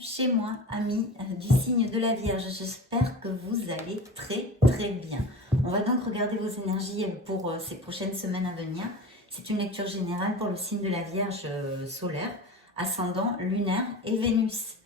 chez moi, amis du signe de la Vierge. J'espère que vous allez très très bien. On va donc regarder vos énergies pour ces prochaines semaines à venir. C'est une lecture générale pour le signe de la Vierge solaire, ascendant, lunaire et Vénus.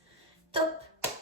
Top,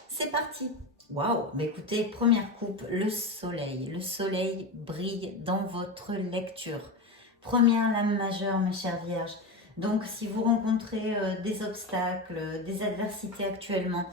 c'est parti. Waouh, bah écoutez, première coupe, le soleil. Le soleil brille dans votre lecture. Première lame majeure, mes chères Vierges. Donc, si vous rencontrez des obstacles, des adversités actuellement,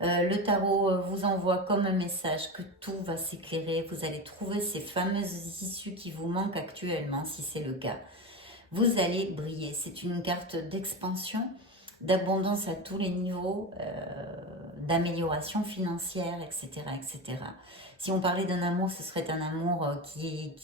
le tarot vous envoie comme un message que tout va s'éclairer. Vous allez trouver ces fameuses issues qui vous manquent actuellement, si c'est le cas. Vous allez briller. C'est une carte d'expansion, d'abondance à tous les niveaux, d'amélioration financière, etc., etc. Si on parlait d'un amour, ce serait un amour qui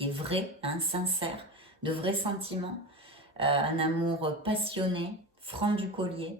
est vrai, hein, sincère, de vrais sentiments. Un amour passionné, franc du collier,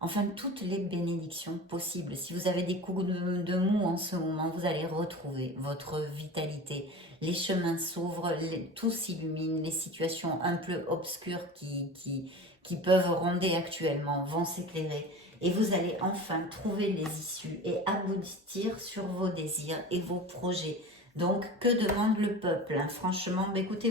enfin toutes les bénédictions possibles. Si vous avez des coups de mou en ce moment, vous allez retrouver votre vitalité, les chemins s'ouvrent, tout s'illumine, les situations un peu obscures qui peuvent ronder actuellement vont s'éclairer et vous allez enfin trouver les issues et aboutir sur vos désirs et vos projets. Donc, que demande le peuple, hein? Franchement, bah, écoutez,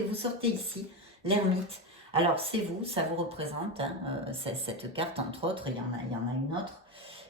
vous sortez ici, l'ermite. Alors, c'est vous, ça vous représente, hein, cette carte, entre autres, il y en a une autre.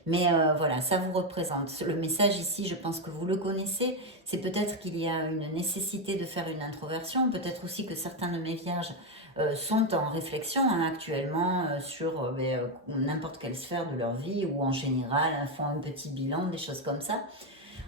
Mais voilà, ça vous représente. Le message ici, je pense que vous le connaissez, c'est peut-être qu'il y a une nécessité de faire une introversion, peut-être aussi que certains de mes vierges sont en réflexion hein, actuellement sur n'importe quelle sphère de leur vie ou en général hein, font un petit bilan, des choses comme ça.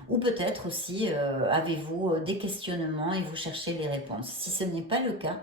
Ou peut-être aussi avez-vous des questionnements et vous cherchez les réponses. Si ce n'est pas le cas,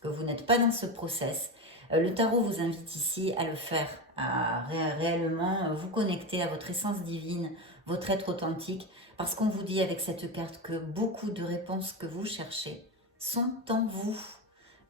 que vous n'êtes pas dans ce process, le tarot vous invite ici à le faire, à réellement vous connecter à votre essence divine, votre être authentique, parce qu'on vous dit avec cette carte que beaucoup de réponses que vous cherchez sont en vous.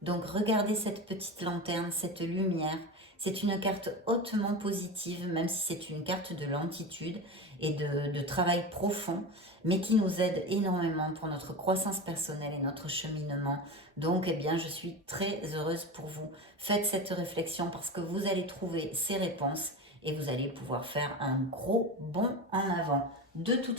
Donc regardez cette petite lanterne, cette lumière. C'est une carte hautement positive, même si c'est une carte de lentitude et de travail profond, mais qui nous aide énormément pour notre croissance personnelle et notre cheminement. Donc, eh bien, je suis très heureuse pour vous. Faites cette réflexion parce que vous allez trouver ces réponses et vous allez pouvoir faire un gros bond en avant. De toute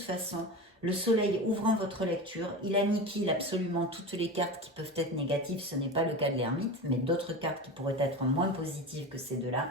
façon, le soleil ouvrant votre lecture, il aniquile absolument toutes les cartes qui peuvent être négatives. Ce n'est pas le cas de l'ermite, mais d'autres cartes qui pourraient être moins positives que ces deux-là.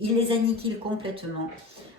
Il les aniquile complètement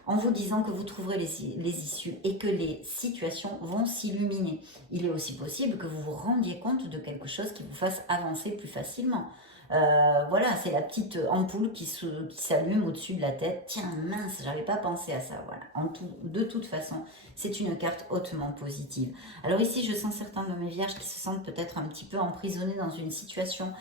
en vous disant que vous trouverez les issues et que les situations vont s'illuminer. Il est aussi possible que vous vous rendiez compte de quelque chose qui vous fasse avancer plus facilement. Voilà, c'est la petite ampoule qui s'allume au-dessus de la tête. Tiens, mince, j'avais pas pensé à ça. Voilà. De toute façon, c'est une carte hautement positive. Alors ici, je sens certains de mes vierges qui se sentent peut-être un petit peu emprisonnés dans une situation,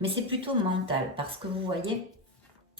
mais c'est plutôt mental parce que vous voyez,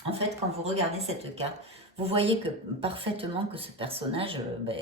en fait, quand vous regardez cette carte, vous voyez que parfaitement que ce personnage,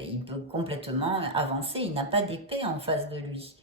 il peut complètement avancer. Il n'a pas d'épée en face de lui.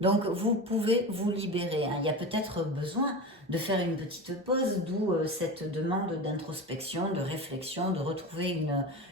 Donc, vous pouvez vous libérer. Hein. Il y a peut-être besoin de faire une petite pause, d'où cette demande d'introspection, de réflexion, de retrouver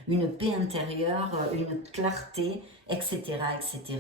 une paix intérieure, une clarté, etc. etc.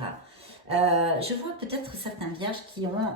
Je vois peut-être certains vierges qui ont,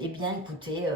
eh bien, écoutez,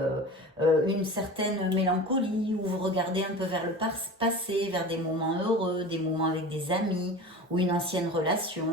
une certaine mélancolie, où vous regardez un peu vers le passé, vers des moments heureux, des moments avec des amis, ou une ancienne relation.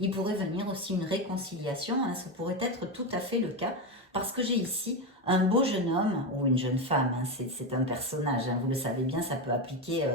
Il pourrait venir aussi une réconciliation, hein, ça pourrait être tout à fait le cas, parce que j'ai ici un beau jeune homme, ou une jeune femme, hein, c'est un personnage, hein, vous le savez bien, ça peut appliquer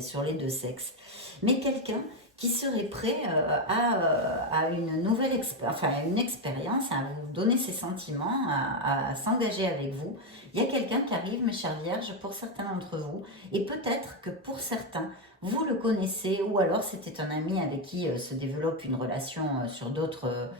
sur les deux sexes, mais quelqu'un qui serait prêt à une nouvelle une expérience, à vous donner ses sentiments, à s'engager avec vous. Il y a quelqu'un qui arrive, mes chères vierges, pour certains d'entre vous, et peut-être que pour certains, vous le connaissez, ou alors c'était un ami avec qui se développe une relation sur d'autres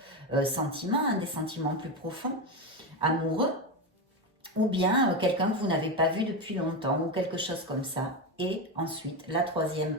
sentiments, hein, des sentiments plus profonds, amoureux, ou bien quelqu'un que vous n'avez pas vu depuis longtemps, ou quelque chose comme ça. Et ensuite, la troisième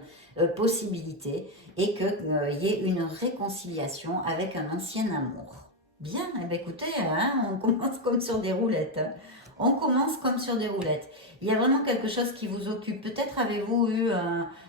possibilité est qu'il y ait une réconciliation avec un ancien amour. Bien, eh bien écoutez, hein, on commence comme sur des roulettes. Hein. On commence comme sur des roulettes. Il y a vraiment quelque chose qui vous occupe. Peut-être avez-vous eu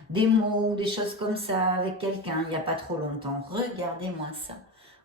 des mots ou des choses comme ça avec quelqu'un il n'y a pas trop longtemps. Regardez-moi ça.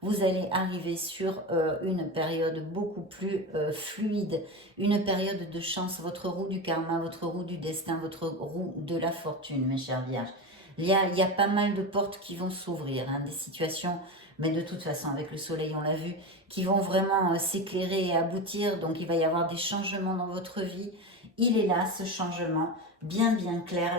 vous allez arriver sur une période beaucoup plus fluide, une période de chance, votre roue du karma, votre roue du destin, votre roue de la fortune, mes chers vierges. Il y a pas mal de portes qui vont s'ouvrir, hein, des situations, mais de toute façon, avec le soleil, on l'a vu, qui vont vraiment s'éclairer et aboutir. Donc, il va y avoir des changements dans votre vie. Il est là, ce changement, bien clair,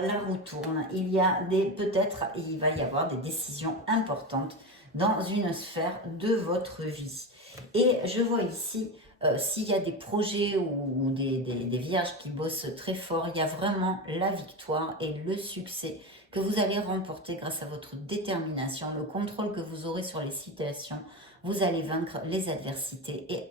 la roue tourne. Il y a peut-être, il va y avoir des décisions importantes dans une sphère de votre vie. Et je vois ici, s'il y a des projets ou des vierges qui bossent très fort, il y a vraiment la victoire et le succès que vous allez remporter grâce à votre détermination, le contrôle que vous aurez sur les situations. Vous allez vaincre les adversités et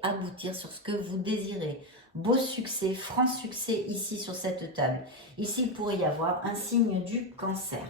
aboutir sur ce que vous désirez. Beau succès, franc succès ici sur cette table. Ici, il pourrait y avoir un signe du cancer.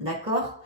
D'accord ?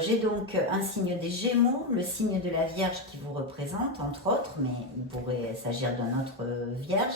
J'ai donc un signe des Gémeaux, le signe de la Vierge qui vous représente, entre autres, mais il pourrait s'agir d'un autre Vierge.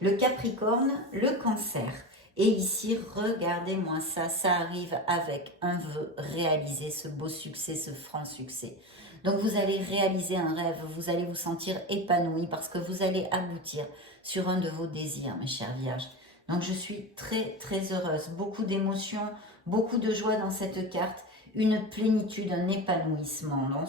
Le Capricorne, le Cancer. Et ici, regardez-moi ça, ça arrive avec un vœu réalisé, ce beau succès, ce franc succès. Donc vous allez réaliser un rêve, vous allez vous sentir épanoui parce que vous allez aboutir sur un de vos désirs, mes chères vierges. Donc je suis très heureuse, beaucoup d'émotions, beaucoup de joie dans cette carte, une plénitude, un épanouissement donc,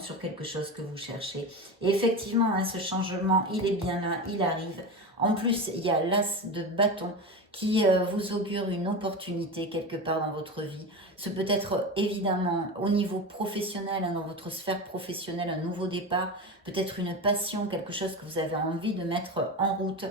sur quelque chose que vous cherchez. Et effectivement, hein, ce changement, il est bien là, il arrive. En plus, il y a l'as de bâton qui vous augure une opportunité quelque part dans votre vie. Ce peut être évidemment au niveau professionnel, hein, dans votre sphère professionnelle, un nouveau départ, peut-être une passion, quelque chose que vous avez envie de mettre en route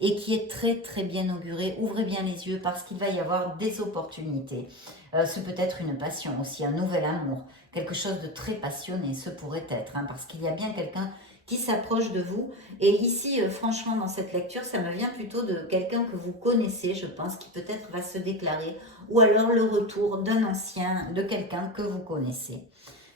et qui est très bien auguré. Ouvrez bien les yeux parce qu'il va y avoir des opportunités. Ce peut être une passion aussi, un nouvel amour, quelque chose de très passionné, ce pourrait être, hein, parce qu'il y a bien quelqu'un qui s'approche de vous. Et ici, franchement, dans cette lecture, ça me vient plutôt de quelqu'un que vous connaissez, je pense, qui peut-être va se déclarer, ou alors le retour d'un ancien, de quelqu'un que vous connaissez.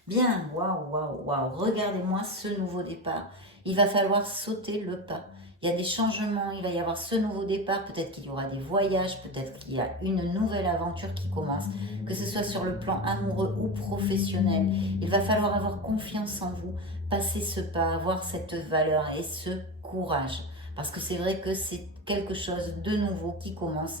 Bien, waouh, regardez-moi ce nouveau départ. Il va falloir sauter le pas. Il y a des changements, il va y avoir ce nouveau départ, peut-être qu'il y aura des voyages, peut-être qu'il y a une nouvelle aventure qui commence, que ce soit sur le plan amoureux ou professionnel. Il va falloir avoir confiance en vous, passer ce pas, avoir cette valeur et ce courage. Parce que c'est vrai que c'est quelque chose de nouveau qui commence.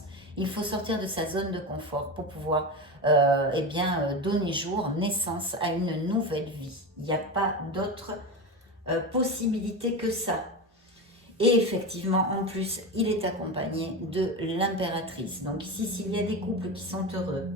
Il faut sortir de sa zone de confort pour pouvoir donner jour, naissance à une nouvelle vie. Il n'y a pas d'autre possibilité que ça. Et effectivement, en plus, il est accompagné de l'impératrice. Donc ici, s'il y a des couples qui sont heureux,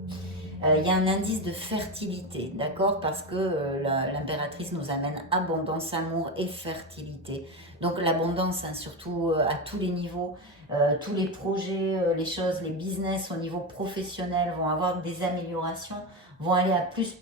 il y a un indice de fertilité, d'accord? Parce que l'impératrice nous amène abondance, amour et fertilité. Donc l'abondance, hein, surtout à tous les niveaux, tous les projets, les choses, les business au niveau professionnel vont avoir des améliorations, vont aller à plus.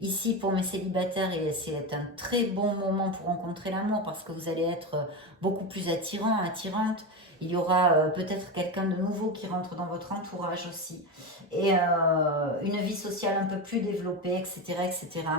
Ici, pour mes célibataires, c'est un très bon moment pour rencontrer l'amour parce que vous allez être beaucoup plus attirant, attirante. Il y aura peut-être quelqu'un de nouveau qui rentre dans votre entourage aussi. Et une vie sociale un peu plus développée, etc.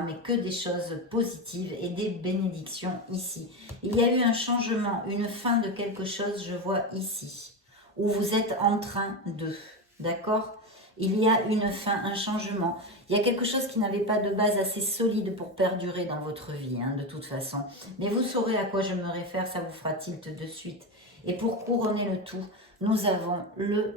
Mais que des choses positives et des bénédictions ici. Il y a eu un changement, une fin de quelque chose, je vois ici, où vous êtes en train de, d'accord ? Il y a une fin, un changement. Il y a quelque chose qui n'avait pas de base assez solide pour perdurer dans votre vie, hein, de toute façon. Mais vous saurez à quoi je me réfère, ça vous fera tilt de suite. Et pour couronner le tout, nous avons le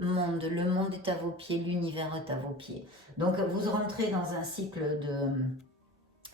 monde. Le monde est à vos pieds, l'univers est à vos pieds. Donc vous rentrez dans un cycle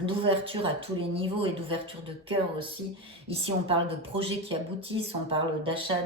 d'ouverture à tous les niveaux et d'ouverture de cœur aussi. Ici, on parle de projets qui aboutissent, on parle d'achat,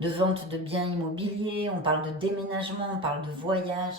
de vente de biens immobiliers, on parle de déménagement, on parle de voyage.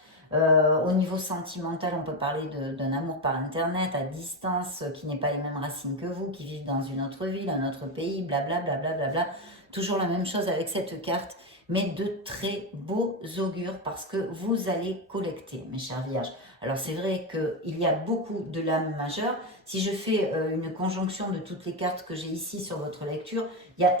Au niveau sentimental, on peut parler d'un amour par Internet, à distance, qui n'est pas les mêmes racines que vous, qui vivent dans une autre ville, un autre pays, blablabla. Toujours la même chose avec cette carte, mais de très beaux augures parce que vous allez collecter, mes chères vierges. Alors c'est vrai qu'il y a beaucoup de lames majeures. Si je fais une conjonction de toutes les cartes que j'ai ici sur votre lecture, il y a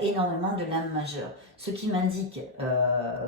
énormément de lames majeures. Ce qui m'indique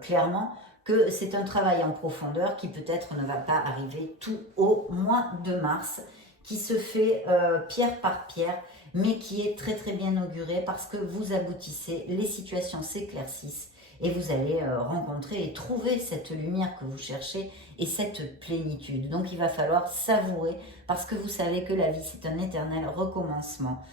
clairement que c'est un travail en profondeur qui peut-être ne va pas arriver tout au mois de mars, qui se fait pierre par pierre, mais qui est très bien auguré parce que vous aboutissez, les situations s'éclaircissent et vous allez rencontrer et trouver cette lumière que vous cherchez et cette plénitude. Donc il va falloir savourer parce que vous savez que la vie c'est un éternel recommencement.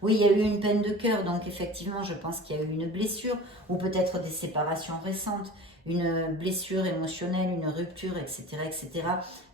Oui, il y a eu une peine de cœur, donc effectivement je pense qu'il y a eu une blessure ou peut-être des séparations récentes, une blessure émotionnelle, une rupture, etc. etc.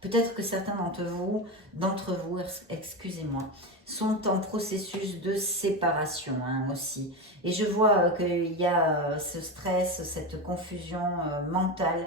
Peut-être que certains d'entre vous, excusez-moi, sont en processus de séparation aussi. Et je vois qu'il y a ce stress, cette confusion mentale,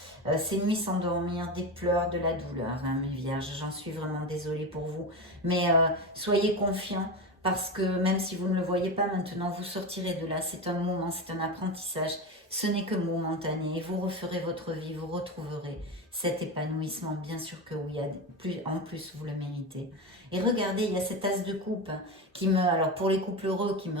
ces nuits sans dormir, des pleurs, de la douleur, mes vierges. J'en suis vraiment désolée pour vous. Mais soyez confiants parce que même si vous ne le voyez pas maintenant, vous sortirez de là. C'est un moment, c'est un apprentissage. Ce n'est que momentané. Et vous referez votre vie, vous retrouverez cet épanouissement. Bien sûr que oui, en plus vous le méritez. Et regardez, il y a cet as de coupe qui me, alors pour les couples heureux, qui me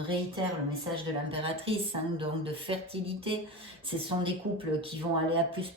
réitère le message de l'impératrice, donc de fertilité. Ce sont des couples qui vont aller à plus,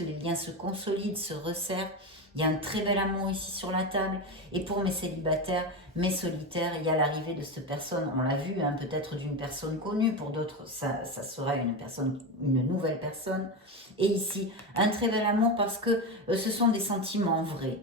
les liens se consolident, se resserrent. Il y a un très bel amour ici sur la table. Et pour mes célibataires, mes solitaires, il y a l'arrivée de cette personne. On l'a vu, peut-être d'une personne connue. Pour d'autres, ça sera une nouvelle personne. Et ici, un très bel amour parce que ce sont des sentiments vrais.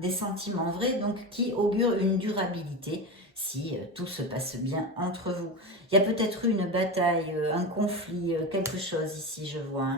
Des sentiments vrais, donc qui augurent une durabilité si tout se passe bien entre vous. Il y a peut-être eu une bataille, un conflit, quelque chose ici, je vois.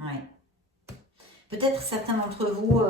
Ouais. Peut-être certains d'entre vous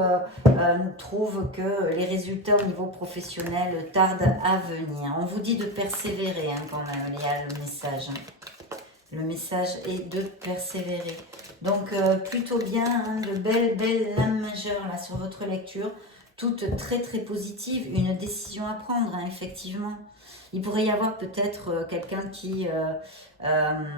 trouvent que les résultats au niveau professionnel tardent à venir. On vous dit de persévérer quand même, il y a le message. Le message est de persévérer. Donc plutôt bien, de belles lames majeures là sur votre lecture. Toutes très très positives, une décision à prendre, effectivement. Il pourrait y avoir peut-être quelqu'un qui...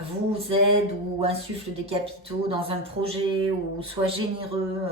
vous aide ou insuffle des capitaux dans un projet ou soit généreux,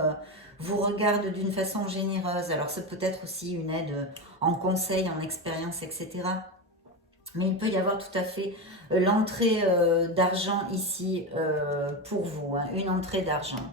vous regarde d'une façon généreuse. Alors ça peut être aussi une aide en conseil, en expérience, etc. Mais il peut y avoir tout à fait l'entrée d'argent ici pour vous, une entrée d'argent.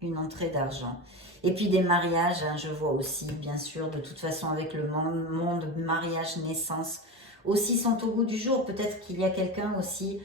Une entrée d'argent. Et puis des mariages, je vois aussi, bien sûr, de toute façon avec le monde mariage, naissance, aussi sont au goût du jour. Peut-être qu'il y a quelqu'un aussi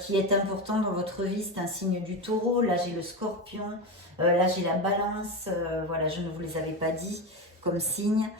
qui est important dans votre vie, c'est un signe du taureau. Là, j'ai le scorpion, là, j'ai la balance. Voilà, je ne vous les avais pas dit comme signe.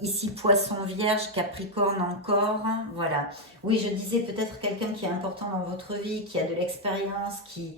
Ici, poisson vierge, capricorne encore. Voilà. Oui, je disais peut-être quelqu'un qui est important dans votre vie, qui a de l'expérience, qui...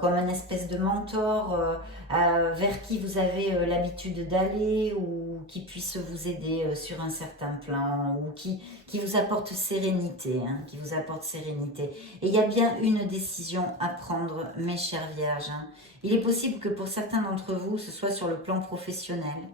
comme un espèce de mentor vers qui vous avez l'habitude d'aller ou qui puisse vous aider sur un certain plan ou qui vous apporte sérénité, qui vous apporte sérénité. Et il y a bien une décision à prendre, mes chères vierges. Il est possible que pour certains d'entre vous, ce soit sur le plan professionnel,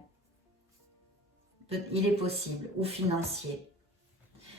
il est possible, ou financier.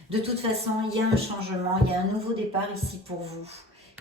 De toute façon, il y a un changement, il y a un nouveau départ ici pour vous,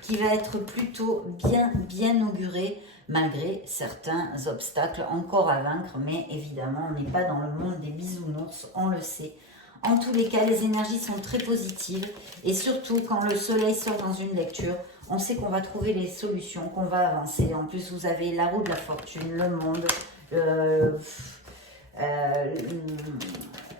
qui va être plutôt bien auguré, malgré certains obstacles encore à vaincre, mais évidemment, on n'est pas dans le monde des bisounours, on le sait. En tous les cas, les énergies sont très positives, et surtout, quand le soleil sort dans une lecture, on sait qu'on va trouver les solutions, qu'on va avancer. En plus, vous avez la roue de la fortune, le monde,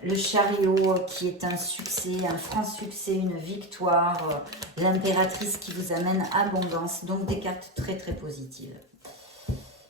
le chariot qui est un succès, un franc succès, une victoire, l'impératrice qui vous amène abondance, donc des cartes très très positives.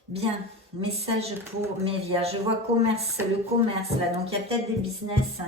Bien, message pour mes vierges. Je vois commerce, le commerce là, donc il y a peut-être des business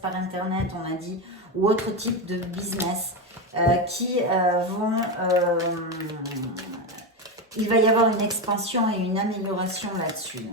par internet, on a dit, ou autre type de business qui vont... il va y avoir une expansion et une amélioration là-dessus.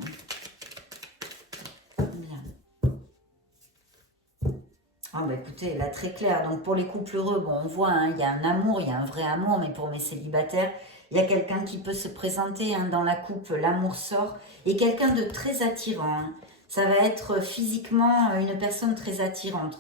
Ah bah écoutez, là très clair, donc pour les couples heureux, bon on voit, il y a un amour, il y a un vrai amour, mais pour mes célibataires, il y a quelqu'un qui peut se présenter dans la coupe, l'amour sort, et quelqu'un de très attirant, ça va être physiquement une personne très attirante,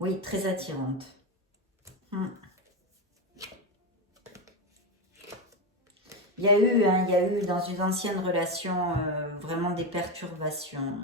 oui, très attirante. Il y a eu dans une ancienne relation vraiment des perturbations.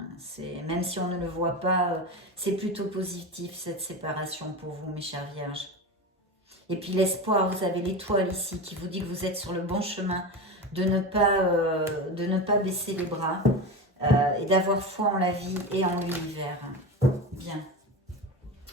Même si on ne le voit pas, c'est plutôt positif cette séparation pour vous, mes chères vierges. Et puis l'espoir, vous avez l'étoile ici qui vous dit que vous êtes sur le bon chemin, de ne pas baisser les bras et d'avoir foi en la vie et en l'univers. Bien.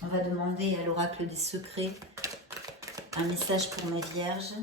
On va demander à l'oracle des secrets un message pour mes vierges.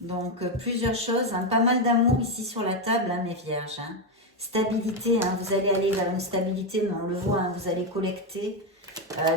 Donc, plusieurs choses, hein, pas mal d'amour ici sur la table, hein, mes vierges. Hein. Stabilité, hein, vous allez aller vers une stabilité, mais on le voit, hein, vous allez collecter.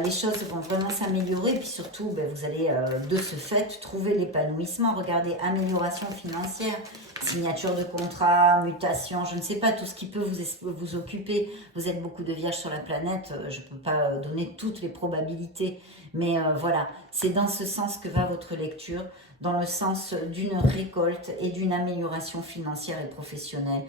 Les choses vont vraiment s'améliorer. Puis surtout, ben, vous allez de ce fait trouver l'épanouissement. Regardez, amélioration financière, signature de contrat, mutation, je ne sais pas, tout ce qui peut vous occuper. Vous êtes beaucoup de vierges sur la planète, je ne peux pas donner toutes les probabilités. Mais voilà, c'est dans ce sens que va votre lecture, dans le sens d'une récolte et d'une amélioration financière et professionnelle.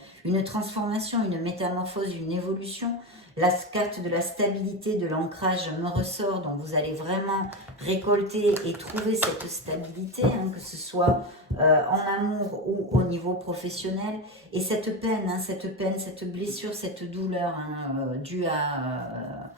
Une transformation, une métamorphose, une évolution. La carte de la stabilité, de l'ancrage me ressort, donc vous allez vraiment récolter et trouver cette stabilité, hein, que ce soit en amour ou au niveau professionnel. Et cette peine, hein, cette blessure, cette douleur hein, due à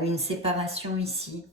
une séparation ici,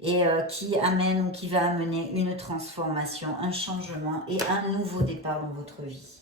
et qui amène ou qui va amener une transformation, un changement et un nouveau départ dans votre vie.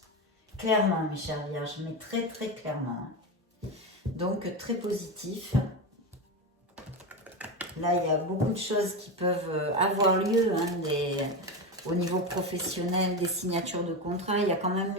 Clairement, mes chères vierges, mais très très clairement. Hein. Donc, très positif. Là, il y a beaucoup de choses qui peuvent avoir lieu hein, au niveau professionnel, des signatures de contrats. Il y a quand même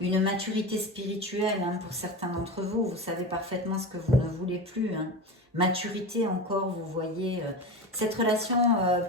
une maturité spirituelle hein, pour certains d'entre vous. Vous savez parfaitement ce que vous ne voulez plus. Hein. Maturité encore, vous voyez. Cette relation,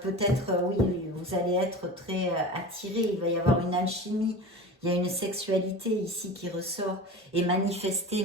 peut-être, oui, vous allez être très attiré. Il va y avoir une alchimie. Il y a une sexualité ici qui ressort et manifester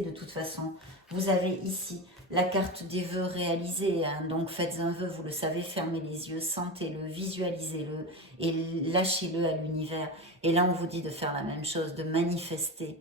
de toute façon. Vous avez ici la carte des vœux réalisés, hein, donc faites un vœu, vous le savez, fermez les yeux, sentez-le, visualisez-le et lâchez-le à l'univers. Et là, on vous dit de faire la même chose, de manifester,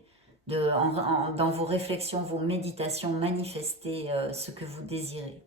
dans vos réflexions, vos méditations, manifester ce que vous désirez.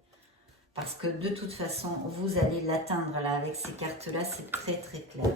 Parce que de toute façon, vous allez l'atteindre là, avec ces cartes-là, c'est très très clair.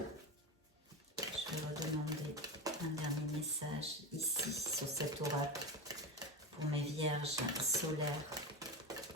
Je vais redemander un dernier message ici sur cet oracle pour mes vierges solaires,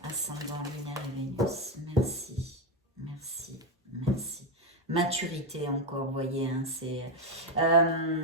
ascendant, lunaire et Vénus. Merci, merci, merci. Maturité encore, vous voyez, hein,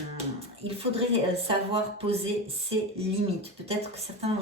il faudrait savoir poser ses limites. Peut-être que certains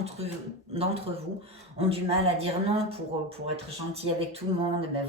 d'entre vous ont du mal à dire non pour être gentil avec tout le monde. Ben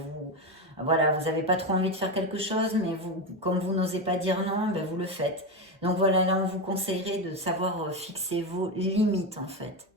voilà, vous n'avez pas trop envie de faire quelque chose, mais comme vous n'osez pas dire non, ben vous le faites. Donc voilà, là on vous conseillerait de savoir fixer vos limites en fait.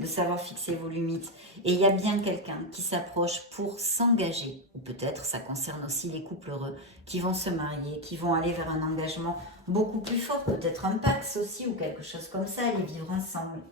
De savoir fixer vos limites. Et il y a bien quelqu'un qui s'approche pour s'engager. Ou peut-être, ça concerne aussi les couples heureux, qui vont se marier, qui vont aller vers un engagement beaucoup plus fort. Peut-être un Pax aussi, ou quelque chose comme ça, aller vivre ensemble.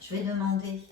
Je vais demander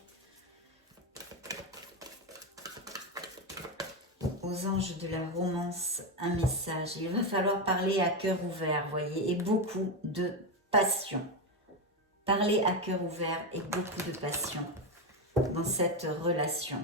aux anges de la romance un message. Il va falloir parler à cœur ouvert, voyez, et beaucoup de passion. Parler à cœur ouvert et beaucoup de passion dans cette relation.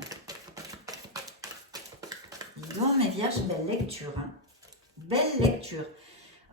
Dis donc, mes vierges, belle lecture. Hein. Belle lecture.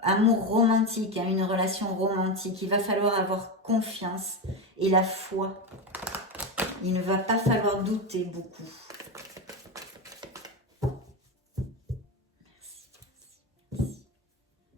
Amour romantique, hein, une relation romantique. Il va falloir avoir confiance et la foi. Il ne va pas falloir douter beaucoup. Merci, merci.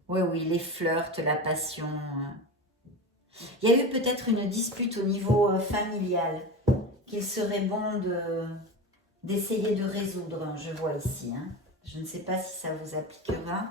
Oui, oui, les flirts, la passion. Il y a eu peut-être une dispute au niveau familial qu'il serait bon d'essayer de résoudre, je vois ici. Hein. Je ne sais pas si ça vous appliquera,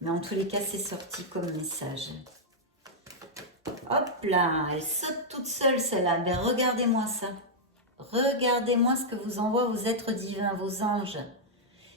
mais en tous les cas, c'est sorti comme message. Hop là, elle saute toute seule celle-là. Ben, regardez-moi ça. Regardez-moi ce que vous envoient vos êtres divins, vos anges.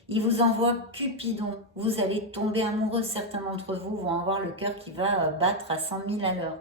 Ils vous envoient Cupidon. Vous allez tomber amoureux. Certains d'entre vous vont avoir le cœur qui va battre à 100 000 à l'heure.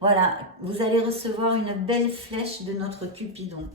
Voilà, vous allez recevoir une belle flèche de notre Cupidon.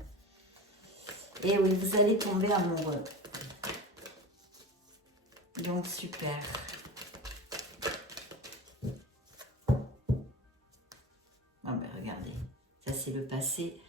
Et oui, vous allez tomber amoureux. Donc, super. Oh ben, regardez, ça c'est le passé.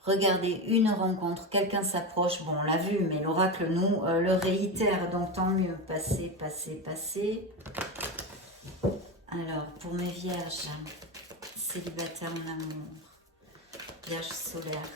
Regardez, une rencontre, quelqu'un s'approche. Bon, on l'a vu, mais l'oracle nous le réitère. Donc, tant mieux. Passé, passé, passé. Alors, pour mes vierges... célibataire en amour, vierge solaire,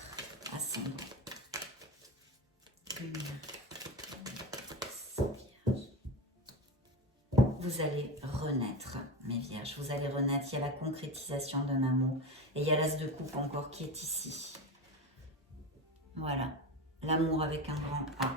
ascendant, lumière, vierge. vous allez renaître, mes vierges. Vous allez renaître. Il y a la concrétisation d'un amour. Et il y a l'as de coupe encore qui est ici. Voilà. L'amour avec un grand A.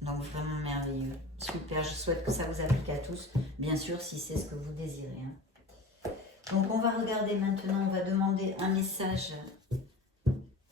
Donc vraiment merveilleux. Super. Je souhaite que ça vous applique à tous. Bien sûr, si c'est ce que vous désirez. Hein. Donc on va regarder maintenant. On va demander un message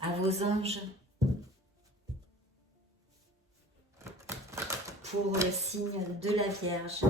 à vos anges. Pour le signe de la Vierge.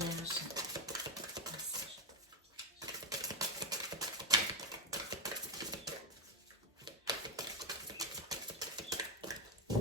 Vierge.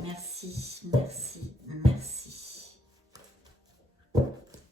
Merci, merci, merci.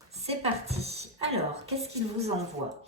C'est parti. Alors, qu'est-ce qu'il vous envoie?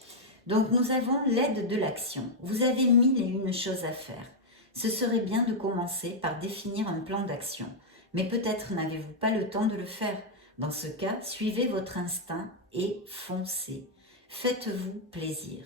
Donc, nous avons l'aide de l'action. Vous avez 1001 choses à faire. Ce serait bien de commencer par définir un plan d'action. Mais peut-être n'avez-vous pas le temps de le faire. Dans ce cas, suivez votre instinct et foncez. Faites-vous plaisir.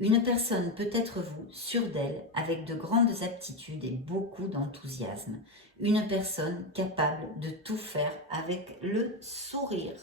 Une personne peut être vous, sûre d'elle, avec de grandes aptitudes et beaucoup d'enthousiasme. Une personne capable de tout faire avec le sourire.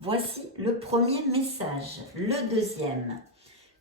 Voici le premier message. Le deuxième.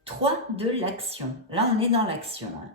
3 de l'action. Là, on est dans l'action. Hein.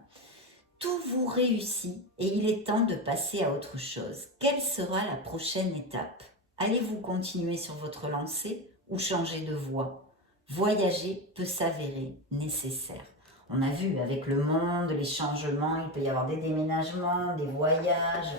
Tout vous réussit et il est temps de passer à autre chose. Quelle sera la prochaine étape? Allez-vous continuer sur votre lancée ou changer de voie? Voyager peut s'avérer nécessaire. On a vu avec le monde, les changements, il peut y avoir des déménagements, des voyages.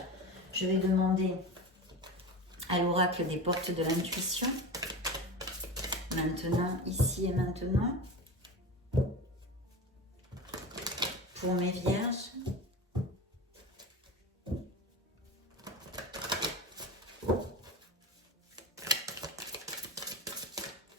Je vais demander à l'oracle des portes de l'intuition. Maintenant, ici et maintenant. Pour mes vierges.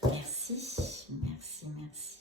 Merci, merci, merci.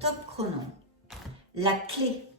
Top chrono. La clé.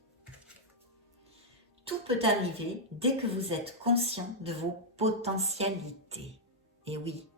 Tout peut arriver dès que vous êtes conscient de vos potentialités. Et oui,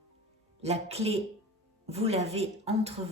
la clé, vous l'avez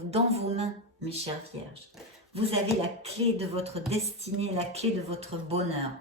dans vos mains, mes chères vierges. Vous avez la clé de votre destinée, la clé de votre bonheur,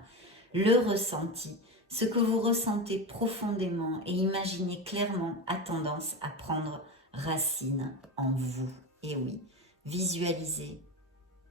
le ressenti. Ce que vous ressentez profondément et imaginez clairement a tendance à prendre racine en vous. Et oui, visualisez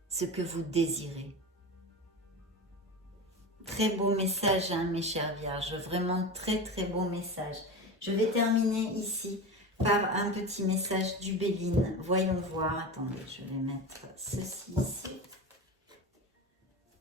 ce que vous désirez. Très beau message, hein, mes chères vierges, vraiment très très beau message. Je vais terminer ici par un petit message du Béline. Voyons voir. Attendez, je vais mettre ceci ici.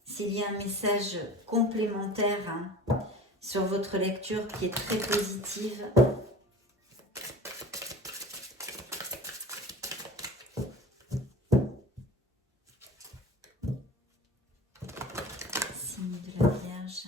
S'il y a un message complémentaire hein, sur votre lecture qui est très positive. Signe de la Vierge.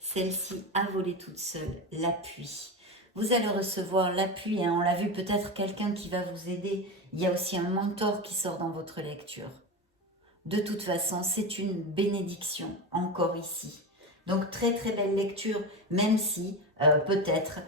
Celle-ci a volé toute seule, l'appui. Vous allez recevoir l'appui, hein. On l'a vu, peut-être quelqu'un qui va vous aider. Il y a aussi un mentor qui sort dans votre lecture. De toute façon, c'est une bénédiction, encore ici. Donc, très très belle lecture, même si peut-être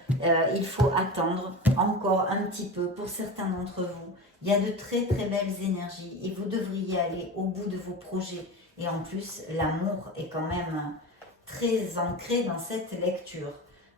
il faut attendre encore un petit peu pour certains d'entre vous. Il y a de très très belles énergies et vous devriez aller au bout de vos projets. Et en plus, l'amour est quand même très ancré dans cette lecture.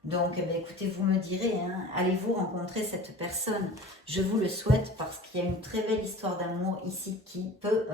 Donc, eh bien, écoutez, vous me direz, hein, allez-vous rencontrer cette personne? Je vous le souhaite parce qu'il y a une très belle histoire d'amour ici qui peut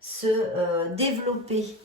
se développer.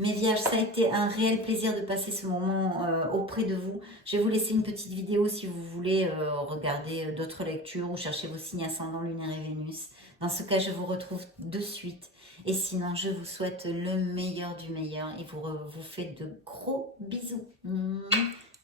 Mes vierges, ça a été un réel plaisir de passer ce moment auprès de vous. Je vais vous laisser une petite vidéo si vous voulez regarder d'autres lectures ou chercher vos signes ascendants, lunaire et Vénus. Dans ce cas, je vous retrouve de suite. Et sinon, je vous souhaite le meilleur du meilleur et vous fais de gros bisous.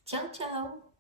Ciao, ciao!